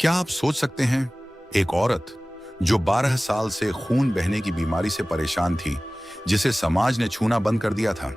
क्या आप सोच सकते हैं, एक औरत जो 12 साल से खून बहने की बीमारी से परेशान थी, जिसे समाज ने छूना बंद कर दिया था,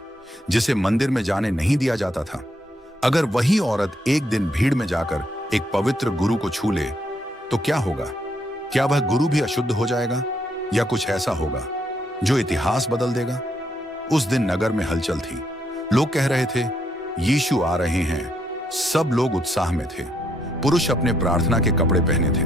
जिसे मंदिर में जाने नहीं दिया जाता था, अगर वही औरत एक दिन भीड़ में जाकर एक पवित्र गुरु को छू ले तो क्या होगा? क्या वह गुरु भी अशुद्ध हो जाएगा या कुछ ऐसा होगा जो इतिहास बदल देगा? उस दिन नगर में हलचल थी। लोग कह रहे थे, यीशु आ रहे हैं। सब लोग उत्साह में थे। पुरुष अपने प्रार्थना के कपड़े पहने थे।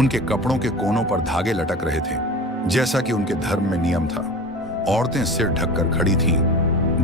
उनके कपड़ों के कोनों पर धागे लटक रहे थे, जैसा कि उनके धर्म में नियम था। औरतें सिर ढककर खड़ी थीं।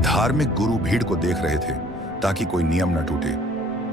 धार्मिक गुरु भीड़ को देख रहे थे ताकि कोई नियम न टूटे।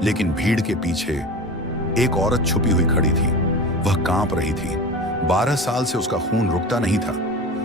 लेकिन भीड़ के पीछे एक औरत छुपी हुई खड़ी थी। वह कांप रही थी। 12 साल से उसका खून रुकता नहीं था।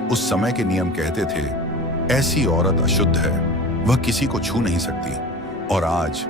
उस समय के नियम कहते थे, ऐसी औरत अशुद्ध है, वह किसी को छू नहीं सकती। और आज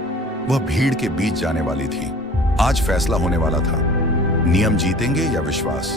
वह भीड़ के बीच जाने वाली थी। आज फैसला होने वाला था, नियम जीतेंगे या विश्वास।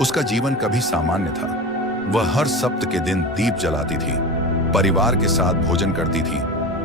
उसका जीवन कभी सामान्य था। वह हर सप्त के दिन दीप जलाती थी, परिवार के साथ भोजन करती थी,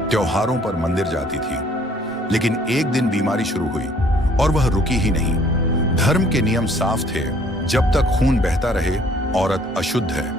त्योहारों पर मंदिर जाती थी। लेकिन एक दिन बीमारी शुरू हुई और वह रुकी ही नहीं। धर्म के नियम साफ थे, जब तक खून बहता रहे औरत अशुद्ध है,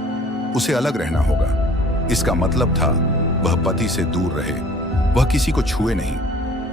उसे अलग रहना होगा। इसका मतलब था वह पति से दूर रहे, वह किसी को छुए नहीं,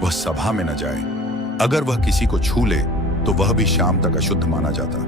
वह सभा में न जाए। अगर वह किसी को छू ले तो वह भी शाम तक अशुद्ध माना जाता।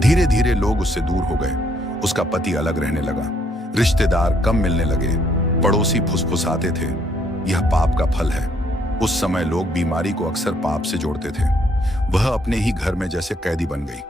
धीरे धीरे लोग उससे दूर हो गए। उसका पति अलग रहने लगा, रिश्तेदार कम मिलने लगे, पड़ोसी फुसफुसाते थे, यह पाप का फल है। उस समय लोग बीमारी को अक्सर पाप से जोड़ते थे। वह अपने ही घर में जैसे कैदी बन गई।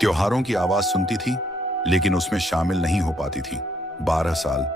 त्योहारों की आवाज सुनती थी, लेकिन उसमें शामिल नहीं हो पाती थी। 12 साल,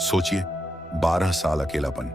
सोचिए, 12 साल अकेलापन।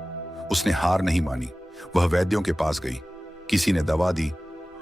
उसने हार नहीं मानी। वह वैद्यों के पास गई। किसी ने दवा दी,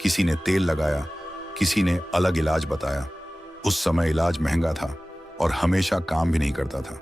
किसी ने तेल लगाया, किसी ने अलग इलाज बताया। उस समय इलाज महंगा था और हमेशा काम भी नहीं करता था।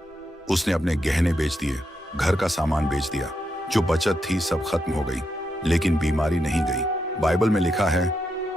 उसने अपने गहने बेच दिए, घर का सामान बेच दिया, जो बचत थी सब खत्म हो गई। लेकिन बीमारी नहीं गई। बाइबल में लिखा है,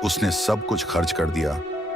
उसने सब कुछ खर्च कर दिया,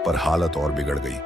पर हालत और बिगड़ गई।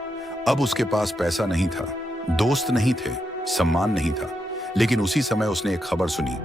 अब उसके पास पैसा नहीं था, दोस्त नहीं थे, सम्मान नहीं था। लेकिन उसी समय उसने एक खबर सुनी।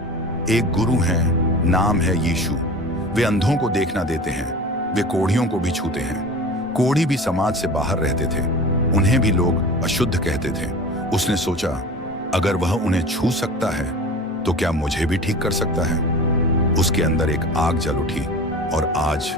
एक गुरु हैं, नाम है यीशु। वे अंधों को देखना देते हैं, वे कोढ़ियों को भी छूते हैं। कोढ़ी भी समाज से बाहर रहते थे, उन्हें भी लोग अशुद्ध कहते थे। उसने सोचा, अगर वह उन्हें छू सकता है तो क्या मुझे भी ठीक कर सकता है? उसके अंदर एक आग जल उठी और आज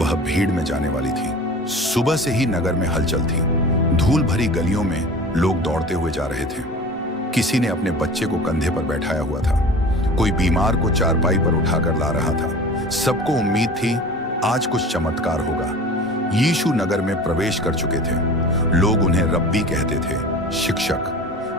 वह भीड़ में जाने वाली थी। सुबह से ही नगर में हलचल थी। धूल भरी गलियों में लोग दौड़ते हुए जा रहे थे। किसी ने अपने बच्चे को कंधे पर बैठाया हुआ था, कोई बीमार को चारपाई पर उठाकर ला रहा था। सबको उम्मीद थी आज कुछ चमत्कार होगा। यीशु नगर में प्रवेश कर चुके थे। लोग उन्हें रब्बी कहते थे, शिक्षक।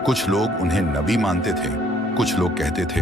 कुछ लोग उन्हें नबी मानते थे, कुछ लोग कहते थे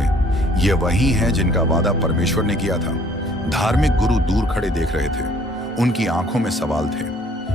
ये वही हैं जिनका वादा परमेश्वर ने किया था। धार्मिक गुरु दूर खड़े देख रहे थे। उनकी आंखों में सवाल थे।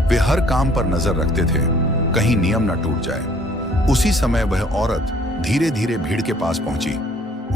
वे हर काम पर नजर रखते थे, कहीं नियम न टूट जाए। उसी समय वह औरत धीरे धीरे भीड़ के पास पहुंची।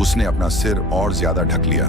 उसने अपना सिर और ज्यादा ढक लिया।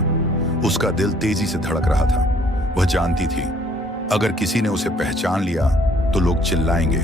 उसका दिल तेजी से धड़क रहा था। वह जानती थी, अगर किसी ने उसे पहचान लिया तो लोग चिल्लाएंगे,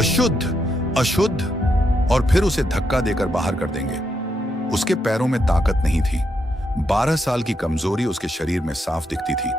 अशुद्ध, अशुद्ध, और फिर उसे धक्का देकर बाहर कर देंगे। उसके पैरों में ताकत नहीं थी। 12 साल की कमजोरी उसके शरीर में साफ दिखती थी।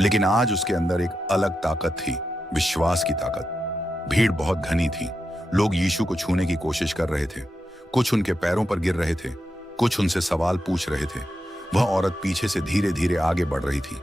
लेकिन आज उसके अंदर एक अलग ताकत थी, विश्वास की ताकत। भीड़ बहुत घनी थी। लोग यीशु को छूने की कोशिश कर रहे थे। कुछ उनके पैरों पर गिर रहे थे, कुछ उनसे सवाल पूछ रहे थे। वह औरत पीछे से धीरे धीरे आगे बढ़ रही थी।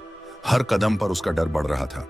हर कदम पर उसका डर बढ़ रहा था,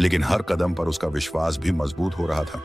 लेकिन हर कदम पर उसका विश्वास भी मजबूत हो रहा था।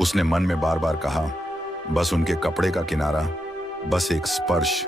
उसने मन में बार बार कहा, बस उनके कपड़े का किनारा, बस एक स्पर्श।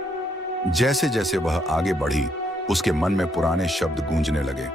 जैसे जैसे वह आगे बढ़ी, उसके मन में पुराने शब्द गूंजने लगे।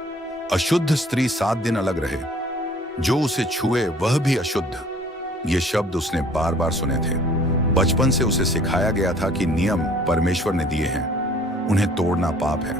अशुद्ध स्त्री 7 दिन अलग रहे, जो उसे छुए वह भी अशुद्ध। ये शब्द उसने बार बार सुने थे। बचपन से उसे सिखाया गया था कि नियम परमेश्वर ने दिए हैं, उन्हें तोड़ना पाप है।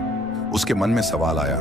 उसके मन में सवाल आया,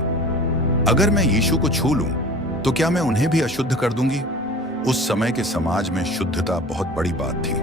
अगर मैं यीशु को छू लूं तो क्या मैं उन्हें भी अशुद्ध कर दूंगी? उस समय के समाज में शुद्धता बहुत बड़ी बात थी।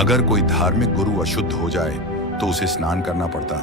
अगर कोई धार्मिक गुरु अशुद्ध हो जाए तो उसे स्नान करना पड़ता,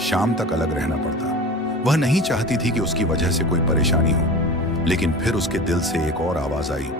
शाम तक अलग रहना पड़ता। वह नहीं चाहती थी कि उसकी वजह से कोई परेशानी हो। लेकिन फिर उसके दिल से एक और आवाज आई,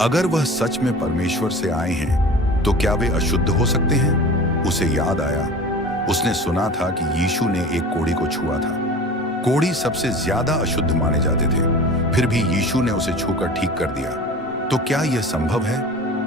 अगर वह सच में परमेश्वर से आए हैं तो क्या वे अशुद्ध हो सकते हैं? उसे याद आया, उसने सुना था कि यीशु ने एक कोढ़ी को छुआ था। कोढ़ी सबसे ज्यादा अशुद्ध माने जाते थे, फिर भी यीशु ने उसे छूकर ठीक कर दिया। तो क्या यह संभव है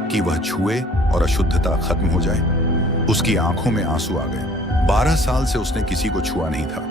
कि वह छुए और अशुद्धता खत्म हो जाए? उसकी आंखों में आंसू आ गए। 12 साल से उसने किसी को छुआ नहीं था,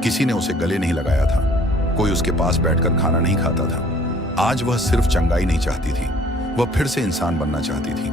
किसी ने उसे गले नहीं लगाया था, कोई उसके पास बैठकर खाना नहीं खाता था। आज वह सिर्फ चंगाई नहीं चाहती थी, वह फिर से इंसान बनना चाहती थी।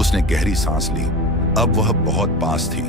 उसने गहरी सांस ली। अब वह बहुत पास थी।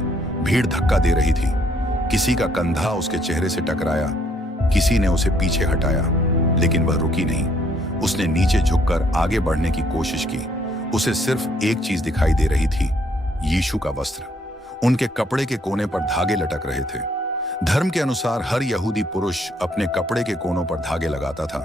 भीड़ धक्का दे रही थी। किसी का कंधा उसके चेहरे से टकराया, किसी ने उसे पीछे हटाया, लेकिन वह रुकी नहीं। उसने नीचे झुककर आगे बढ़ने की कोशिश की। उसे सिर्फ एक चीज दिखाई दे रही थी, यीशु का वस्त्र। उनके कपड़े के कोने पर धागे लटक रहे थे। धर्म के अनुसार हर यहूदी पुरुष अपने कपड़े के कोनों पर धागे लगाता था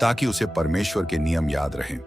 ताकि उसे परमेश्वर के नियम याद रहें।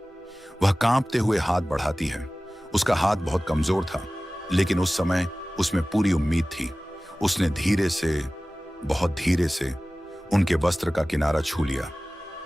वह कांपते हुए हाथ बढ़ाती है। उसका हाथ बहुत कमजोर था, लेकिन उस समय उसमें पूरी उम्मीद थी। उसने धीरे से, बहुत धीरे से उनके वस्त्र का किनारा छू लिया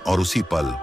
और उसी पल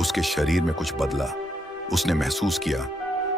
उसके शरीर में कुछ बदला। उसने महसूस किया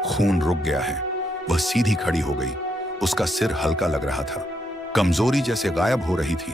खून रुक गया है। वह सीधी खड़ी हो गई। उसका सिर हल्का लग रहा था, कमजोरी जैसे गायब हो रही थी।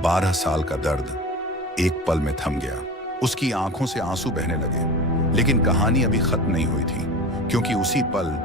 12 साल का दर्द एक पल में थम गया। उसकी आंखों से आंसू बहने लगे, लेकिन कहानी अभी खत्म नहीं हुई थी, क्योंकि उसी पल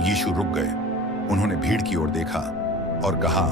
यीशु रुक गए। उन्होंने भीड़ की ओर देखा और कहा,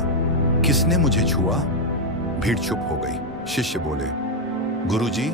किसने मुझे छुआ? भीड़ चुप हो गई। शिष्य बोले, गुरुजी,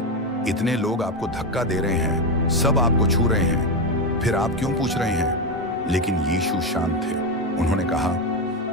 इतने लोग आपको धक्का दे रहे हैं, सब आपको छू रहे हैं, फिर आप क्यों पूछ रहे हैं? लेकिन यीशु शांत थे। उन्होंने कहा,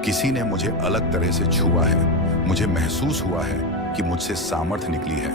किसी ने मुझे अलग तरह से छुआ है। मुझे महसूस हुआ है कि मुझसे सामर्थ्य निकली है।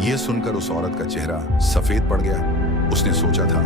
यह सुनकर उस औरत का चेहरा सफेद पड़ गया। उसने सोचा था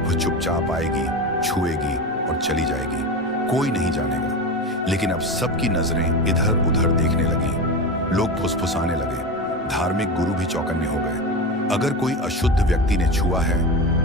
वह चुपचाप आएगी, छुएगी और चली जाएगी, कोई नहीं जानेगा। लेकिन अब सबकी नजरें इधर उधर देखने लगी। लोग फुसफुसाने लगे। धार्मिक गुरु भी चौकन्ने हो गए। अगर कोई अशुद्ध व्यक्ति ने छुआ है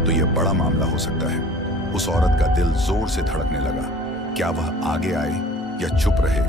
तो यह बड़ा मामला हो सकता है। उस औरत का दिल जोर से धड़कने लगा। क्या वह आगे आए या चुप रहे?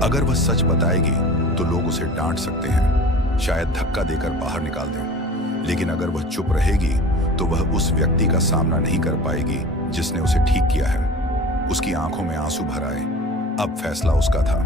अगर वह सच बताएगी तो लोग उसे डांट सकते हैं, शायद धक्का देकर बाहर निकाल दें। लेकिन अगर वह चुप रहेगी तो वह उस व्यक्ति का सामना नहीं कर पाएगी जिसने उसे ठीक किया है। उसकी आंखों में आंसू भर आए। अब फैसला उसका था।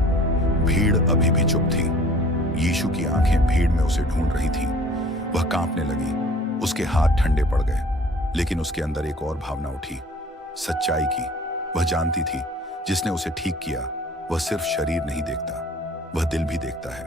भीड़ अभी भी चुप थी। यीशु की आंखें भीड़ में उसे ढूंढ रही थीं। वह कांपने लगी। उसके हाथ ठंडे पड़ गए। लेकिन उसके अंदर एक और भावना उठी, सच्चाई की। वह जानती थी जिसने उसे ठीक किया वह सिर्फ शरीर नहीं देखता, वह दिल भी देखता है।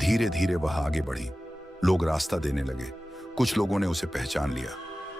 धीरे धीरे वह आगे बढ़ी। लोग रास्ता देने लगे। कुछ लोगों ने उसे पहचान लिया।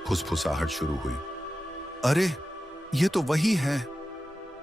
फुसफुसाहट शुरू हुई, अरे ये तो वही है,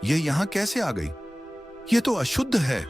ये यहां कैसे आ गई? ये तो अशुद्ध है।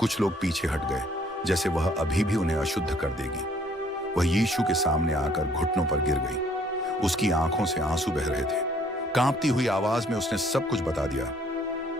कुछ लोग पीछे हट गए, जैसे वह अभी भी उन्हें अशुद्ध कर देगी। वह यीशु के सामने आकर घुटनों पर गिर गई। उसकी आंखों से आंसू बह रहे थे। कांपती हुई आवाज में उसने सब कुछ बता दिया।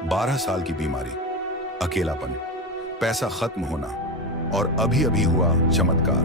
12 साल की बीमारी, अकेलापन, पैसा खत्म होना और अभी अभी हुआ चमत्कार।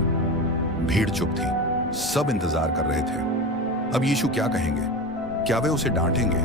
भीड़ चुप थी। सब इंतजार कर रहे थे। अब यीशु क्या कहेंगे? क्या वे उसे डांटेंगे?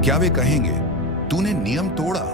क्या वे कहेंगे, तूने नियम तोड़ा?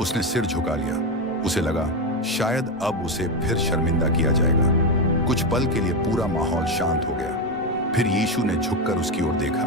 उसने सिर झुका लिया। उसे लगा शायद अब उसे फिर शर्मिंदा किया जाएगा। कुछ पल के लिए पूरा माहौल शांत हो गया। फिर यीशु ने झुककर उसकी ओर देखा।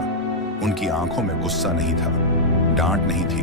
उनकी आंखों में गुस्सा नहीं था, डांट नहीं थी,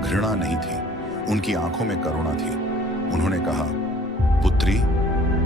घृणा नहीं थी। उनकी आंखों में करुणा थी। उन्होंने कहा, पुत्री,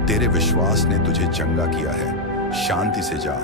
तेरे विश्वास ने तुझे चंगा किया है। शांति से जा,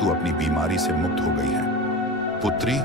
तू अपनी बीमारी से मुक्त हो गई है। पुत्री,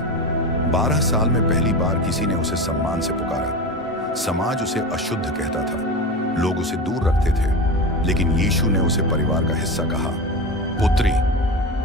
12 साल में पहली बार किसी ने उसे सम्मान से पुकारा। समाज उसे अशुद्ध कहता था, लोग उसे दूर रखते थे, लेकिन यीशु ने उसे परिवार का हिस्सा कहा। पुत्री,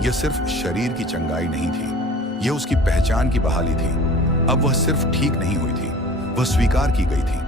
यह सिर्फ शरीर की चंगाई नहीं थी, यह उसकी पहचान की बहाली थी। अब वह सिर्फ ठीक नहीं हुई थी, वह स्वीकार की गई थी।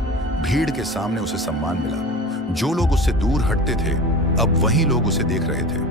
भीड़ के सामने उसे सम्मान मिला। जो लोग उससे दूर हटते थे, अब वही लोग उसे देख रहे थे।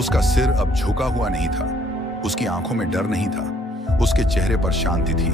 उसका सिर अब झुका हुआ नहीं था। उसकी आंखों में डर नहीं था। उसके चेहरे पर शांति थी।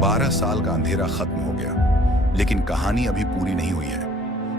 12 साल का अंधेरा खत्म हो गया। लेकिन कहानी अभी पूरी नहीं हुई है,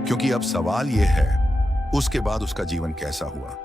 क्योंकि अब सवाल यह है, उसके बाद उसका जीवन कैसा हुआ?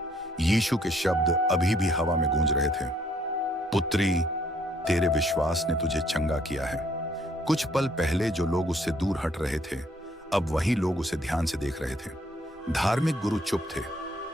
यीशु के शब्द अभी भी हवा में गूंज रहे थे, पुत्री, तेरे विश्वास ने तुझे चंगा किया है। कुछ पल पहले जो लोग उससे दूर हट रहे थे, अब वही लोग उसे ध्यान से देख रहे थे। धार्मिक गुरु चुप थे।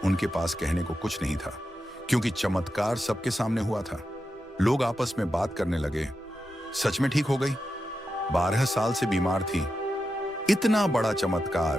उनके पास कहने को कुछ नहीं था, क्योंकि चमत्कार सबके सामने हुआ था। लोग आपस में बात करने लगे, सच में ठीक हो गई? 12 साल से बीमार थी, इतना बड़ा चमत्कार।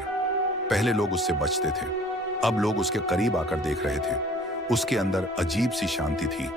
पहले लोग उससे बचते थे, अब लोग उसके करीब आकर देख रहे थे। उसके अंदर अजीब सी शांति थी।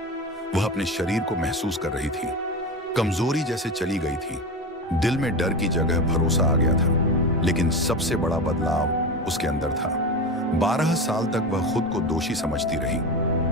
वह अपने शरीर को महसूस कर रही थी। कमजोरी जैसे चली गई थी। दिल में डर की जगह भरोसा आ गया था। लेकिन सबसे बड़ा बदलाव उसके अंदर था। 12 साल तक वह खुद को दोषी समझती रही।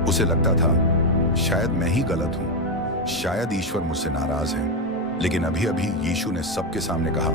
उसे लगता था शायद मैं ही गलत हूं, शायद ईश्वर मुझसे नाराज है। लेकिन अभी अभी यीशु ने सबके सामने कहा,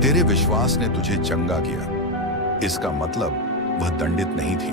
तेरे विश्वास ने तुझे चंगा किया। इसका मतलब वह दंडित नहीं थी,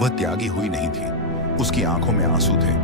वह त्यागी हुई नहीं थी। उसकी आंखों में आंसू थे,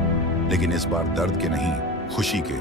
लेकिन इस बार दर्द के नहीं, खुशी के।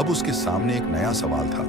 अब उसके सामने एक नया सवाल था,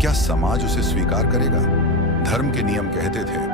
क्या समाज उसे स्वीकार करेगा? धर्म के नियम कहते थे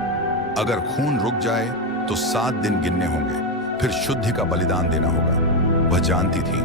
अगर खून रुक जाए तो 7 दिन गिनने होंगे, फिर शुद्धि का बलिदान देना होगा। वह जानती थी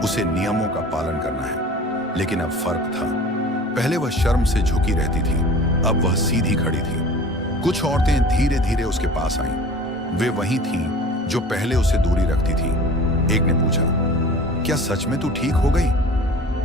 उसे नियमों का पालन करना है, लेकिन अब फर्क था। पहले वह शर्म से झुकी रहती थी, अब वह सीधी खड़ी थी। कुछ औरतें धीरे धीरे उसके पास आईं। वे वही थीं जो पहले उसे दूरी रखती थी। एक ने पूछा, क्या सच में तू ठीक हो गई?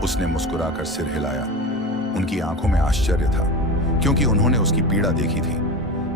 उसने मुस्कुराकर सिर हिलाया। उनकी आंखों में आश्चर्य था, क्योंकि उन्होंने उसकी पीड़ा देखी थी।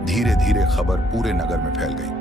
धीरे धीरे खबर पूरे नगर में फैल गई।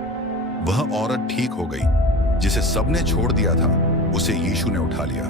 वह औरत ठीक हो गई जिसे सबने छोड़ दिया था, उसे यीशु ने उठा लिया।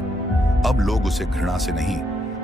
अब लोग उसे घृणा से नहीं,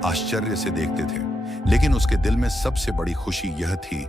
आश्चर्य से देखते थे। लेकिन उसके दिल में सबसे बड़ी खुशी यह थी,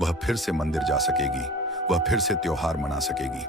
वह फिर से मंदिर जा सकेगी, वह फिर से त्योहार मना सकेगी,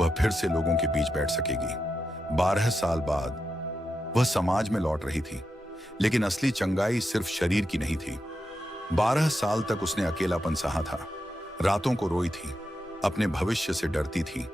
वह फिर से लोगों के बीच बैठ सकेगी। 12 साल बाद वह समाज में लौट रही थी, लेकिन असली चंगाई सिर्फ शरीर की नहीं थी। 12 साल तक उसने अकेलापन सहा था, रातों को रोई थी, अपने भविष्य से डरती थी।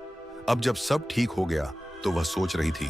अब जब सब ठीक हो गया तो वह सोच रही थी,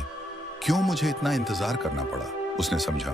क्यों मुझे इतना इंतजार करना पड़ा? उसने समझा,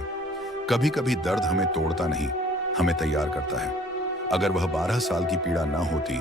कभी कभी दर्द हमें तोड़ता नहीं, हमें तैयार करता है। अगर वह 12 साल की पीड़ा ना होती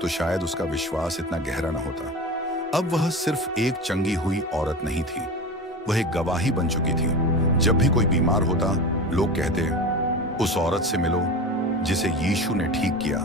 तो शायद उसका विश्वास इतना गहरा ना होता। अब वह सिर्फ एक चंगी हुई औरत नहीं थी, वह एक गवाही बन चुकी थी। जब भी कोई बीमार होता, लोग कहते, उस औरत से मिलो जिसे यीशु ने ठीक किया।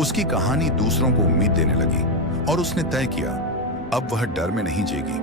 उसकी कहानी दूसरों को उम्मीद देने लगी और उसने तय किया, अब वह डर में नहीं जीगी,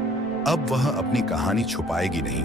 अब वह अपनी कहानी छुपाएगी नहीं,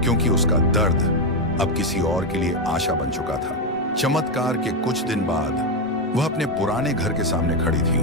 क्योंकि उसका दर्द अब किसी और के लिए आशा बन चुका था। चमत्कार के कुछ दिन बाद वह अपने पुराने घर के सामने खड़ी थी।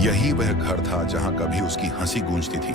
यही वह घर था जहां कभी उसकी हंसी गूंजती थी,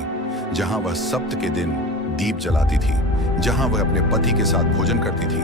जहां वह सप्त के दिन दीप जलाती थी, जहां वह अपने पति के साथ भोजन करती थी।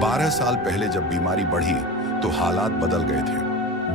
12 साल पहले जब बीमारी बढ़ी तो हालात बदल गए थे।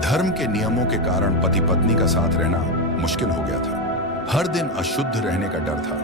धर्म के नियमों के कारण पति पत्नी का साथ रहना मुश्किल हो गया था। हर दिन अशुद्ध रहने का डर था।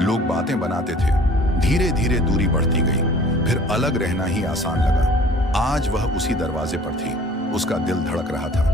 लोग बातें बनाते थे। धीरे धीरे दूरी बढ़ती गई, फिर अलग रहना ही आसान लगा। आज वह उसी दरवाजे पर थी। उसका दिल धड़क रहा था,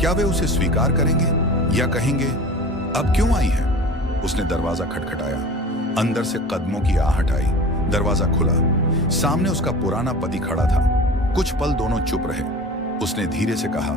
क्या वे उसे स्वीकार करेंगे या कहेंगे अब क्यों आई है? उसने दरवाजा खटखटाया। अंदर से कदमों की आहट आई। दरवाजा खुला। सामने उसका पुराना पति खड़ा था। कुछ पल दोनों चुप रहे। उसने धीरे से कहा,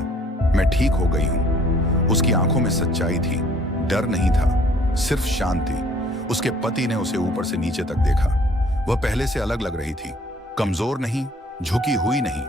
मैं ठीक हो गई हूं। उसकी आंखों में सच्चाई थी, डर नहीं था, सिर्फ शांति। उसके पति ने उसे ऊपर से नीचे तक देखा। वह पहले से अलग लग रही थी, कमजोर नहीं, झुकी हुई नहीं।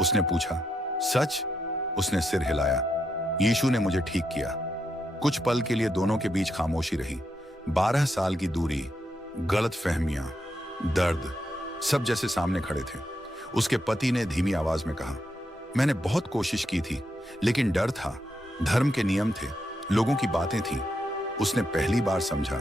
उसने पूछा, सच? उसने सिर हिलाया। यीशु ने मुझे ठीक किया। कुछ पल के लिए दोनों के बीच खामोशी रही। 12 साल की दूरी, गलतफहमियां, दर्द, सब जैसे सामने खड़े थे। उसके पति ने धीमी आवाज में कहा, मैंने बहुत कोशिश की थी, लेकिन डर था। धर्म के नियम थे, लोगों की बातें थीं। उसने पहली बार समझा,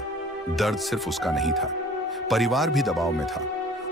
दर्द सिर्फ उसका नहीं था, परिवार भी दबाव में था।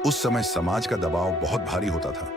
उस समय समाज का दबाव बहुत भारी होता था।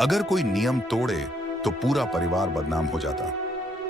अगर कोई नियम तोड़े तो पूरा परिवार बदनाम हो जाता।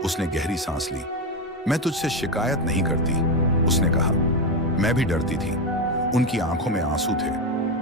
उसने गहरी सांस ली। मैं तुझसे शिकायत नहीं करती, उसने कहा। मैं भी डरती थी। उनकी आंखों में आंसू थे।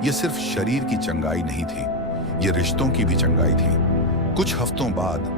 यह सिर्फ शरीर की चंगाई नहीं थी, यह रिश्तों की भी चंगाई थी। कुछ हफ्तों बाद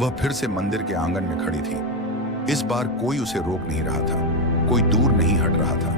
वह फिर से मंदिर के आंगन में खड़ी थी। इस बार कोई उसे रोक नहीं रहा था, कोई दूर नहीं हट रहा था।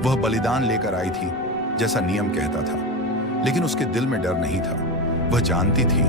वह बलिदान लेकर आई थी जैसा नियम कहता था, लेकिन उसके दिल में डर नहीं था। वह जानती थी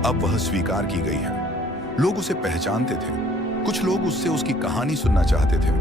अब वह स्वीकार की गई है। लोग उसे पहचानते थे। कुछ लोग उससे उसकी कहानी सुनना चाहते थे।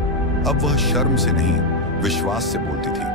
अब वह शर्म से नहीं, विश्वास से बोलती थी।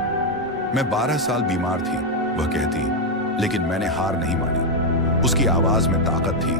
मैं 12 साल बीमार थी, वह कहती, लेकिन मैंने हार नहीं मानी। उसकी आवाज में ताकत थी।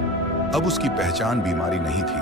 अब उसकी पहचान बीमारी नहीं थी,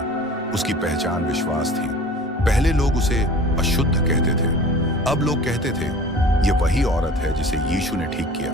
उसकी पहचान विश्वास थी। पहले लोग उसे अशुद्ध कहते थे, अब लोग कहते थे यह वही औरत है जिसे यीशु ने ठीक किया।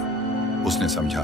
उसने समझा,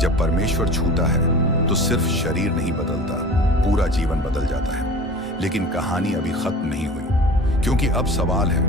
जब परमेश्वर छूता है तो सिर्फ शरीर नहीं बदलता, पूरा जीवन बदल जाता है। लेकिन कहानी अभी खत्म नहीं हुई, क्योंकि अब सवाल है,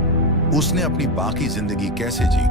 उसने अपनी बाकी जिंदगी कैसे जी?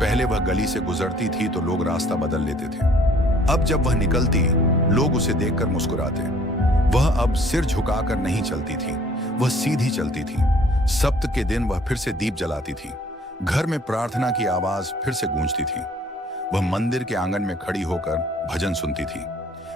पहले वह गली से गुजरती थी तो लोग रास्ता बदल लेते थे। अब जब वह निकलती, लोग उसे देखकर मुस्कुराते। वह अब सिर झुकाकर नहीं चलती थी, वह सीधी चलती थी। सप्त के दिन वह फिर से दीप जलाती थी। घर में प्रार्थना की आवाज फिर से गूंजती थी। वह मंदिर के आंगन में खड़ी होकर भजन सुनती थी।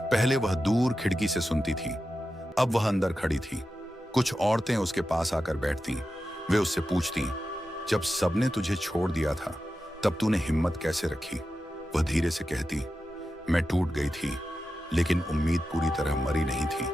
पहले वह दूर खिड़की से सुनती थी, अब वह अंदर खड़ी थी। कुछ औरतें उसके पास आकर बैठती। वे उससे पूछती, जब सबने तुझे छोड़ दिया था तब तूने हिम्मत कैसे रखी? वह धीरे से कहती, मैं टूट गई थी, लेकिन उम्मीद पूरी तरह मरी नहीं थी।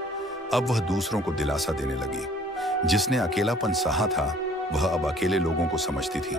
अब वह दूसरों को दिलासा देने लगी। जिसने अकेलापन सहा था, वह अब अकेले लोगों को समझती थी।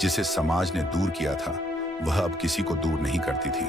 जिसे समाज ने दूर किया था, वह अब किसी को दूर नहीं करती थी।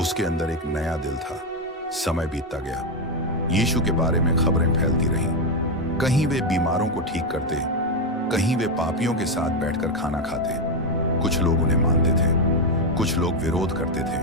उसके अंदर एक नया दिल था। समय बीतता गया। यीशु के बारे में खबरें फैलती रहीं। कहीं वे बीमारों को ठीक करते, कहीं वे पापियों के साथ बैठकर खाना खाते। कुछ लोग उन्हें मानते थे, कुछ लोग विरोध करते थे,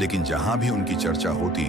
लेकिन जहां भी उनकी चर्चा होती,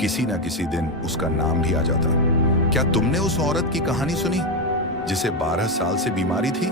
किसी न किसी दिन उसका नाम भी आ जाता। क्या तुमने उस औरत की कहानी सुनी जिसे 12 साल से बीमारी थी?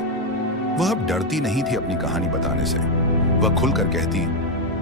वह अब डरती नहीं थी अपनी कहानी बताने से। वह खुलकर कहती,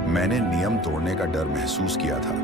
मैंने नियम तोड़ने का डर महसूस किया था,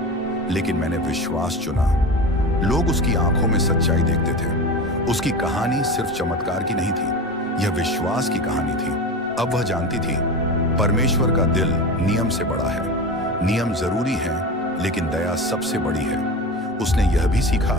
लेकिन मैंने विश्वास चुना। लोग उसकी आंखों में सच्चाई देखते थे। उसकी कहानी सिर्फ चमत्कार की नहीं थी, यह विश्वास की कहानी थी। अब वह जानती थी, परमेश्वर का दिल नियम से बड़ा है। नियम जरूरी है, लेकिन दया सबसे बड़ी है। उसने यह भी सीखा,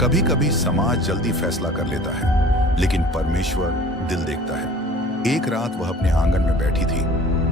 कभी कभी समाज जल्दी फैसला कर लेता है, लेकिन परमेश्वर दिल देखता है। एक रात वह अपने आंगन में बैठी थी।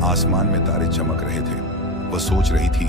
आसमान में तारे चमक रहे थे। वह सोच रही थी,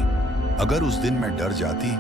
अगर उस दिन मैं डर जाती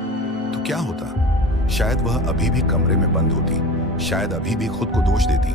तो क्या होता? शायद वह अभी भी कमरे में बंद होती, शायद अभी भी खुद को दोष देती।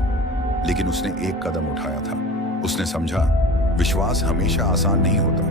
लेकिन उसने एक कदम उठाया था। उसने समझा, विश्वास हमेशा आसान नहीं होता।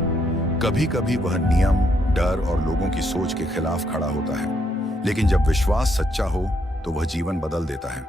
कभी कभी वह नियम, डर और लोगों की सोच के खिलाफ खड़ा होता है, लेकिन जब विश्वास सच्चा हो तो वह जीवन बदल देता है।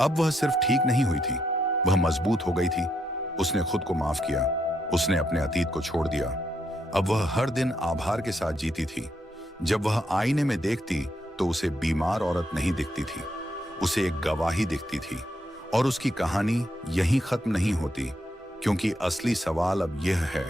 अब वह सिर्फ ठीक नहीं हुई थी, वह मजबूत हो गई थी। उसने खुद को माफ किया, उसने अपने अतीत को छोड़ दिया। अब वह हर दिन आभार के साथ जीती थी। जब वह आईने में देखती तो उसे बीमार औरत नहीं दिखती थी, उसे एक गवाही दिखती थी। और उसकी कहानी यहीं खत्म नहीं होती, क्योंकि असली सवाल अब यह है,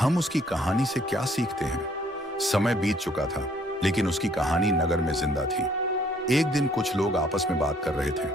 हम उसकी कहानी से क्या सीखते हैं? समय बीत चुका था, लेकिन उसकी कहानी नगर में जिंदा थी। एक दिन कुछ लोग आपस में बात कर रहे थे।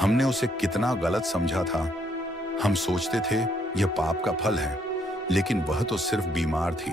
हमने उसे कितना गलत समझा था। हम सोचते थे यह पाप का फल है, लेकिन वह तो सिर्फ बीमार थी।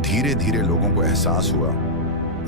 धीरे धीरे लोगों को एहसास हुआ,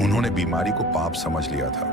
उन्होंने बीमारी को पाप समझ लिया था।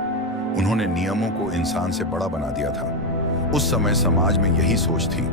उन्होंने नियमों को इंसान से बड़ा बना दिया था। उस समय समाज में यही सोच थी,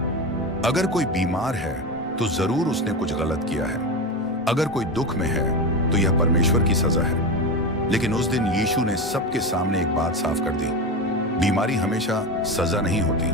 अगर कोई बीमार है तो जरूर उसने कुछ गलत किया है। अगर कोई दुख में है तो यह परमेश्वर की सजा है। लेकिन उस दिन यीशु ने सबके सामने एक बात साफ कर दी, बीमारी हमेशा सजा नहीं होती,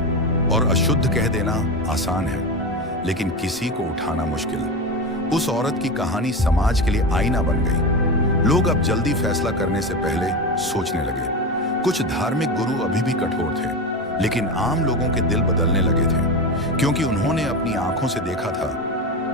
और अशुद्ध कह देना आसान है, लेकिन किसी को उठाना मुश्किल। उस औरत की कहानी समाज के लिए आईना बन गई। लोग अब जल्दी फैसला करने से पहले सोचने लगे। कुछ धार्मिक गुरु अभी भी कठोर थे, लेकिन आम लोगों के दिल बदलने लगे थे, क्योंकि उन्होंने अपनी आंखों से देखा था,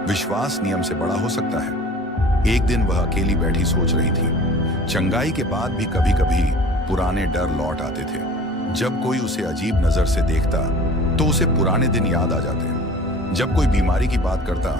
विश्वास नियम से बड़ा हो सकता है। एक दिन वह अकेली बैठी सोच रही थी। चंगाई के बाद भी कभी कभी पुराने डर लौट आते थे। जब कोई उसे अजीब नजर से देखता तो उसे पुराने दिन याद आ जाते। जब कोई बीमारी की बात करता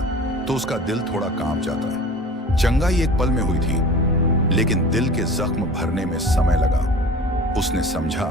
तो उसका दिल थोड़ा कांप जाता। चंगाई एक पल में हुई थी, लेकिन दिल के जख्म भरने में समय लगा। उसने समझा,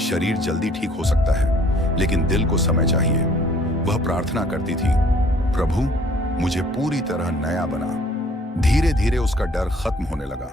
शरीर जल्दी ठीक हो सकता है, लेकिन दिल को समय चाहिए। वह प्रार्थना करती थी, प्रभु मुझे पूरी तरह नया बना। धीरे धीरे उसका डर खत्म होने लगा।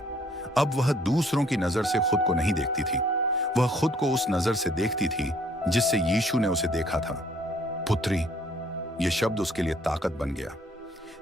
अब वह दूसरों की नजर से खुद को नहीं देखती थी, वह खुद को उस नजर से देखती थी जिससे यीशु ने उसे देखा था। पुत्री, यह शब्द उसके लिए ताकत बन गया।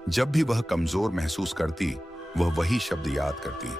जब भी वह कमजोर महसूस करती, वह वही शब्द याद करती।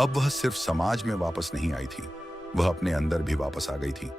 अब वह सिर्फ समाज में वापस नहीं आई थी, वह अपने अंदर भी वापस आ गई थी।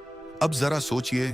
अब जरा सोचिए,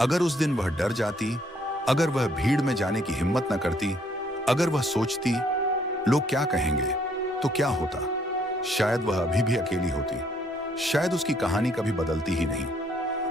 अगर उस दिन वह डर जाती, अगर वह भीड़ में जाने की हिम्मत न करती, अगर वह सोचती लोग क्या कहेंगे, तो क्या होता? शायद वह अभी भी अकेली होती, शायद उसकी कहानी कभी बदलती ही नहीं।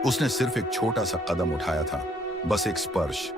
उसने सिर्फ एक छोटा सा कदम उठाया था, बस एक स्पर्श,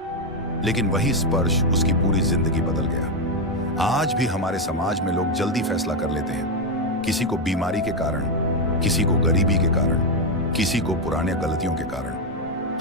लेकिन वही स्पर्श उसकी पूरी जिंदगी बदल गया। आज भी हमारे समाज में लोग जल्दी फैसला कर लेते हैं, किसी को बीमारी के कारण, किसी को गरीबी के कारण, किसी को पुराने गलतियों के कारण।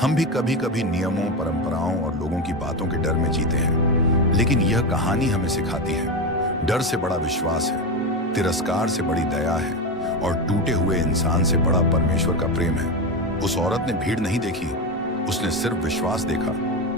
हम भी कभी कभी नियमों, परंपराओं और लोगों की बातों के डर में जीते हैं, लेकिन यह कहानी हमें सिखाती है, डर से बड़ा विश्वास है, तिरस्कार से बड़ी दया है और टूटे हुए इंसान से बड़ा परमेश्वर का प्रेम है। उस औरत ने भीड़ नहीं देखी, उसने सिर्फ विश्वास देखा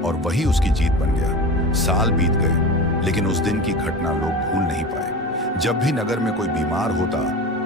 और वही उसकी जीत बन गया। साल बीत गए, लेकिन उस दिन की घटना लोग भूल नहीं पाए। जब भी नगर में कोई बीमार होता,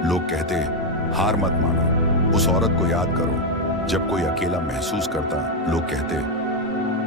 लोग कहते, हार मत मानो, उस औरत को याद करो। जब कोई अकेला महसूस करता, लोग कहते,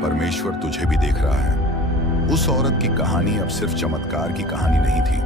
परमेश्वर तुझे भी देख रहा है। उस औरत की कहानी अब सिर्फ चमत्कार की कहानी नहीं थी,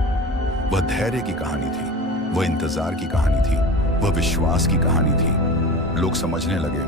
वह धैर्य की कहानी थी, वह इंतजार की कहानी थी, वह विश्वास की कहानी थी। लोग समझने लगे,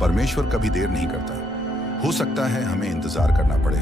परमेश्वर कभी देर नहीं करता। हो सकता है हमें इंतजार करना पड़े,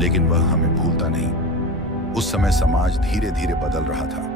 लेकिन वह हमें भूलता नहीं। उस समय समाज धीरे धीरे बदल रहा था।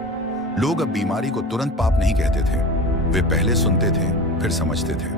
लोग अब बीमारी को तुरंत पाप नहीं कहते थे, वे पहले सुनते थे, फिर समझते थे।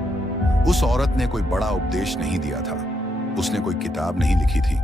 उस औरत ने कोई बड़ा उपदेश नहीं दिया था, उसने कोई किताब नहीं लिखी थी,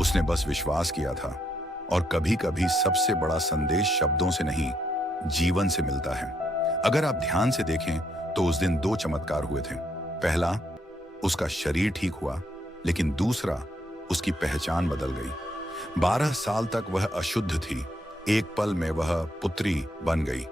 उसने बस विश्वास किया था। और कभी कभी सबसे बड़ा संदेश शब्दों से नहीं, जीवन से मिलता है। अगर आप ध्यान से देखें तो उस दिन 2 चमत्कार हुए थे। पहला, उसका शरीर ठीक हुआ, लेकिन दूसरा, उसकी पहचान बदल गई। 12 साल तक वह अशुद्ध थी, एक पल में वह पुत्री बन गई।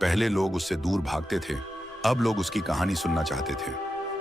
पहले लोग उससे दूर भागते थे, अब लोग उसकी कहानी सुनना चाहते थे।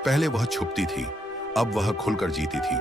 पहले वह छुपती थी, अब वह खुलकर जीती थी।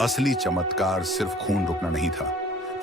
असली चमत्कार सिर्फ खून रुकना नहीं था,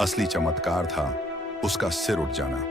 असली चमत्कार था उसका सिर उठ जाना।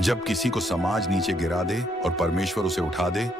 जब किसी को समाज नीचे गिरा दे और परमेश्वर उसे उठा दे,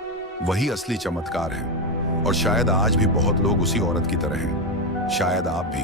वही असली चमत्कार है। और शायद आज भी बहुत लोग उसी औरत की तरह हैं। शायद आप भी,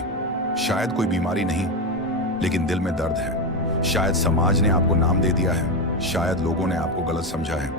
शायद कोई बीमारी नहीं, लेकिन दिल में दर्द है। शायद समाज ने आपको नाम दे दिया है, शायद लोगों ने आपको गलत समझा है,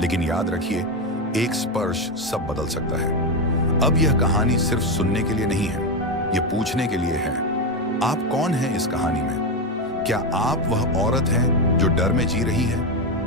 लेकिन याद रखिए, एक स्पर्श सब बदल सकता है। अब यह कहानी सिर्फ सुनने के लिए नहीं है, यह पूछने के लिए है, आप कौन हैं इस कहानी में? क्या आप वह औरत हैं जो डर में जी रही है?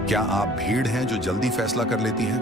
क्या आप भीड़ हैं जो जल्दी फैसला कर लेती है?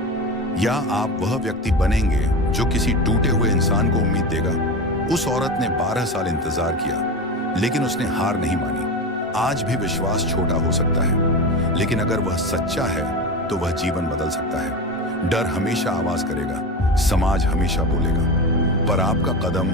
या आप वह व्यक्ति बनेंगे जो किसी टूटे हुए इंसान को उम्मीद देगा? उस औरत ने 12 साल इंतजार किया, लेकिन उसने हार नहीं मानी। आज भी विश्वास छोटा हो सकता है, लेकिन अगर वह सच्चा है तो वह जीवन बदल सकता है। डर हमेशा आवाज करेगा, समाज हमेशा बोलेगा, पर आपका कदम,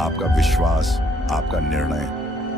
आपका विश्वास, आपका निर्णय,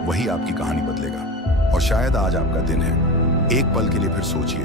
वही आपकी कहानी बदलेगा। और शायद आज आपका दिन है। एक पल के लिए फिर सोचिए,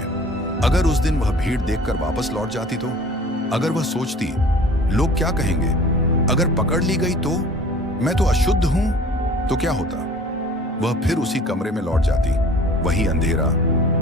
अगर उस दिन वह भीड़ देखकर वापस लौट जाती तो? अगर वह सोचती, लोग क्या कहेंगे? अगर पकड़ ली गई तो? मैं तो अशुद्ध हूं, तो क्या होता? वह फिर उसी कमरे में लौट जाती, वही अंधेरा,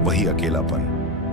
वही अकेलापन,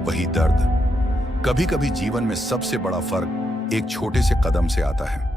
वही दर्द। कभी कभी जीवन में सबसे बड़ा फर्क एक छोटे से कदम से आता है।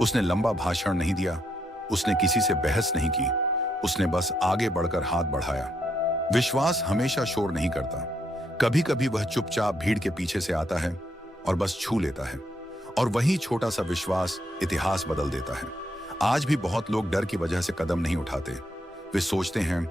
उसने लंबा भाषण नहीं दिया, उसने किसी से बहस नहीं की, उसने बस आगे बढ़कर हाथ बढ़ाया। विश्वास हमेशा शोर नहीं करता, कभी कभी वह चुपचाप भीड़ के पीछे से आता है और बस छू लेता है, और वही छोटा सा विश्वास इतिहास बदल देता है। आज भी बहुत लोग डर की वजह से कदम नहीं उठाते। वे सोचते हैं,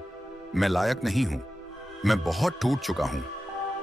मैं लायक नहीं हूं, मैं बहुत टूट चुका हूं,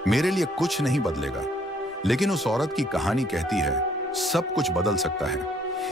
मेरे लिए कुछ नहीं बदलेगा। लेकिन उस औरत की कहानी कहती है, सब कुछ बदल सकता है।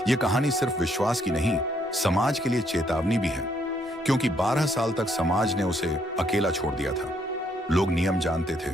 यह कहानी सिर्फ विश्वास की नहीं, समाज के लिए चेतावनी भी है, क्योंकि 12 साल तक समाज ने उसे अकेला छोड़ दिया था। लोग नियम जानते थे,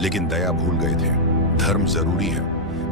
लेकिन दया भूल गए थे। धर्म जरूरी है,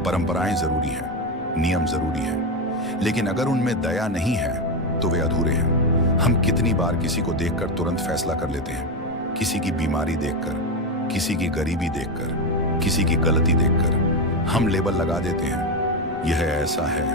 परंपराएं जरूरी हैं, नियम जरूरी है, लेकिन अगर उनमें दया नहीं है तो वे अधूरे हैं। हम कितनी बार किसी को देखकर तुरंत फैसला कर लेते हैं, किसी की बीमारी देखकर, किसी की गरीबी देखकर, किसी की गलती देखकर हम लेबल लगा देते हैं, यह ऐसा है,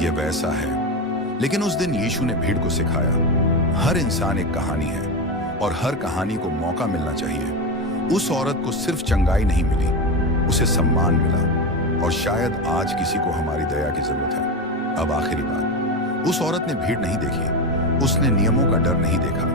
यह वैसा है। लेकिन उस दिन यीशु ने भीड़ को सिखाया, हर इंसान एक कहानी है और हर कहानी को मौका मिलना चाहिए। उस औरत को सिर्फ चंगाई नहीं मिली, उसे सम्मान मिला, और शायद आज किसी को हमारी दया की जरूरत है। अब आखिरी बात, उस औरत ने भीड़ नहीं देखी, उसने नियमों का डर नहीं देखा,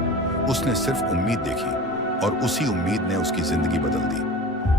उसने सिर्फ उम्मीद देखी, और उसी उम्मीद ने उसकी जिंदगी बदल दी।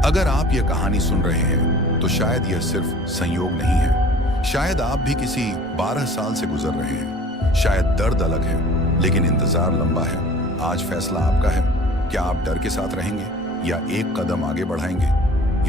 अगर आप यह कहानी सुन रहे हैं तो शायद यह सिर्फ संयोग नहीं है, शायद आप भी किसी 12 साल से गुजर रहे हैं, शायद दर्द अलग है लेकिन इंतजार लंबा है। आज फैसला आपका है, क्या आप डर के साथ रहेंगे या एक कदम आगे बढ़ाएंगे?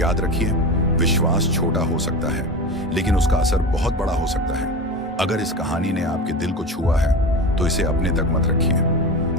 याद रखिए, विश्वास छोटा हो सकता है, लेकिन उसका असर बहुत बड़ा हो सकता है। अगर इस कहानी ने आपके दिल को छुआ है तो इसे अपने तक मत रखिए,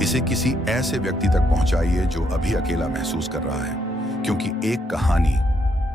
इसे किसी ऐसे व्यक्ति तक पहुंचाइए जो अभी अकेला महसूस कर रहा है, क्योंकि एक कहानी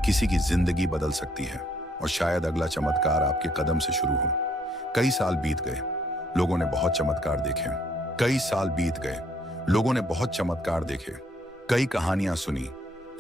किसी की जिंदगी बदल सकती है और शायद अगला चमत्कार आपके कदम से शुरू हो। कई साल बीत गए, लोगों ने बहुत चमत्कार देखे। कई साल बीत गए, लोगों ने बहुत चमत्कार देखे, कई कहानियां सुनी,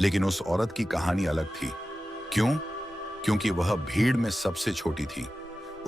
लेकिन उस औरत की कहानी अलग थी। क्यों? क्योंकि वह भीड़ में सबसे छोटी थी।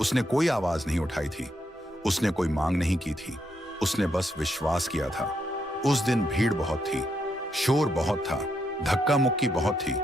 उसने कोई आवाज नहीं उठाई थी, उसने कोई मांग नहीं की थी, उसने बस विश्वास किया था। उस दिन भीड़ बहुत थी, शोर बहुत था, धक्का मुक्की बहुत थी,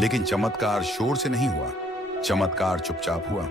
लेकिन चमत्कार शोर से नहीं हुआ, चमत्कार चुपचाप हुआ।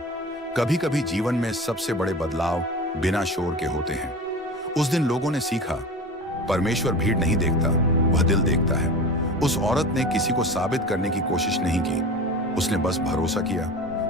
कभी कभी जीवन में सबसे बड़े बदलाव बिना शोर के होते हैं। उस दिन लोगों ने सीखा, परमेश्वर भीड़ नहीं देखता, वह दिल देखता है। उस औरत ने किसी को साबित करने की कोशिश नहीं की, उसने बस भरोसा किया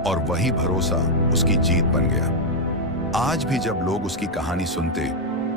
और वही भरोसा उसकी जीत बन गया। आज भी जब लोग उसकी कहानी सुनते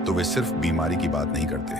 तो वे सिर्फ बीमारी की बात नहीं करते,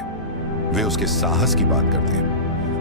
वे उसके साहस की बात करते।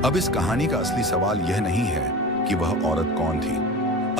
अब इस कहानी का असली सवाल यह नहीं है कि वह औरत कौन थी।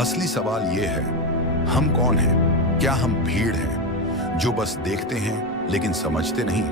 असली सवाल यह है, हम कौन हैं? क्या हम भीड़ हैं जो बस देखते हैं लेकिन समझते नहीं?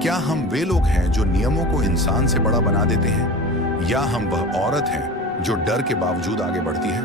क्या हम वे लोग हैं जो नियमों को इंसान से बड़ा बना देते हैं, या हम वह औरत हैं जो डर के बावजूद आगे बढ़ती है?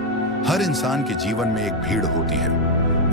हर इंसान के जीवन में एक भीड़ होती है,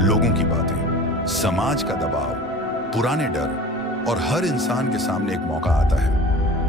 लोगों की बातें, समाज का दबाव, पुराने डर, और हर इंसान के सामने एक मौका आता है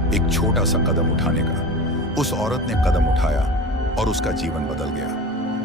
एक छोटा सा कदम उठाने का। उस औरत ने कदम उठाया और उसका जीवन बदल गया।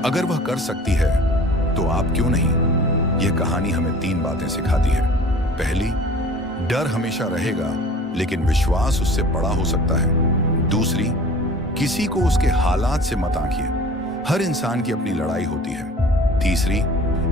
अगर वह कर सकती है तो आप क्यों नहीं? यह कहानी हमें 3 बातें सिखाती है। पहली, डर हमेशा रहेगा लेकिन विश्वास उससे बड़ा हो सकता है। दूसरी, किसी को उसके हालात से मत आंकिए, हर इंसान की अपनी लड़ाई होती है। तीसरी,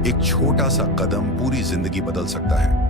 एक छोटा सा कदम पूरी जिंदगी बदल सकता है।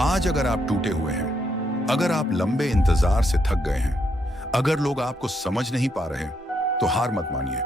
आज अगर आप टूटे हुए हैं, अगर आप लंबे इंतजार से थक गए हैं, अगर लोग आपको समझ नहीं पा रहे, तो हार मत मानिए।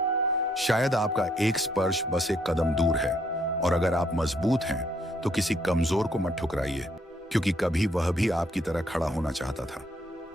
शायद आपका एक स्पर्श बस एक कदम दूर है, और अगर आप मजबूत हैं तो किसी कमजोर को मत ठुकराइए, क्योंकि कभी वह भी आपकी तरह खड़ा होना चाहता था।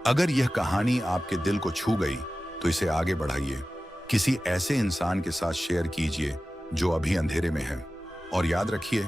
अगर यह कहानी आपके दिल को छू गई तो इसे आगे बढ़ाइए, किसी ऐसे इंसान के साथ शेयर कीजिए जो अभी अंधेरे में है। और याद रखिए,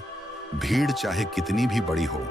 भीड़ चाहे कितनी भी बड़ी हो,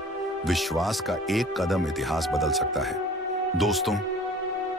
विश्वास का एक कदम इतिहास बदल सकता है। दोस्तों,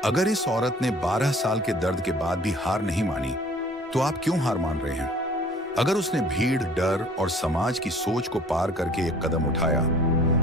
अगर इस औरत ने 12 साल के दर्द के बाद भी हार नहीं मानी, तो आप क्यों हार मान रहे हैं? अगर उसने भीड़, डर और समाज की सोच को पार करके एक कदम उठाया,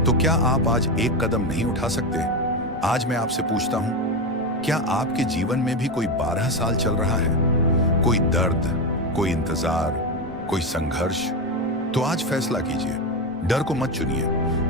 तो क्या आप आज एक कदम नहीं उठा सकते? आज मैं आपसे पूछता हूं, क्या आपके जीवन में भी कोई 12 साल चल रहा है? कोई दर्द, कोई इंतजार, कोई संघर्ष? तो आज फैसला कीजिए, डर को मत चुनिए,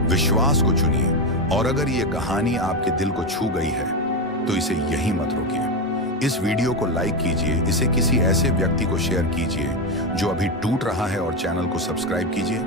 विश्वास को चुनिए। और अगर ये कहानी आपके दिल को छू गई है तो इसे यहीं मत रोकिए। इस वीडियो को लाइक कीजिए, इसे किसी ऐसे व्यक्ति को शेयर कीजिए जो अभी टूट रहा है, और चैनल को सब्सक्राइब कीजिए,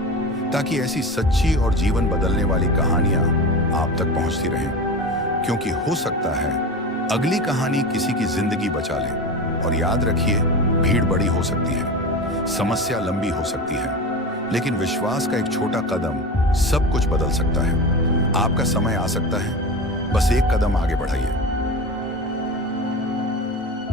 ताकि ऐसी सच्ची और जीवन बदलने वाली कहानियां आप तक पहुंचती रहें। क्योंकि हो सकता है अगली कहानी किसी की जिंदगी बचा ले। और याद रखिए, भीड़ बड़ी हो सकती है, समस्या लंबी हो सकती है, लेकिन विश्वास का एक छोटा कदम सब कुछ बदल सकता है। आपका समय आ सकता है, बस एक कदम आगे बढ़ाइए।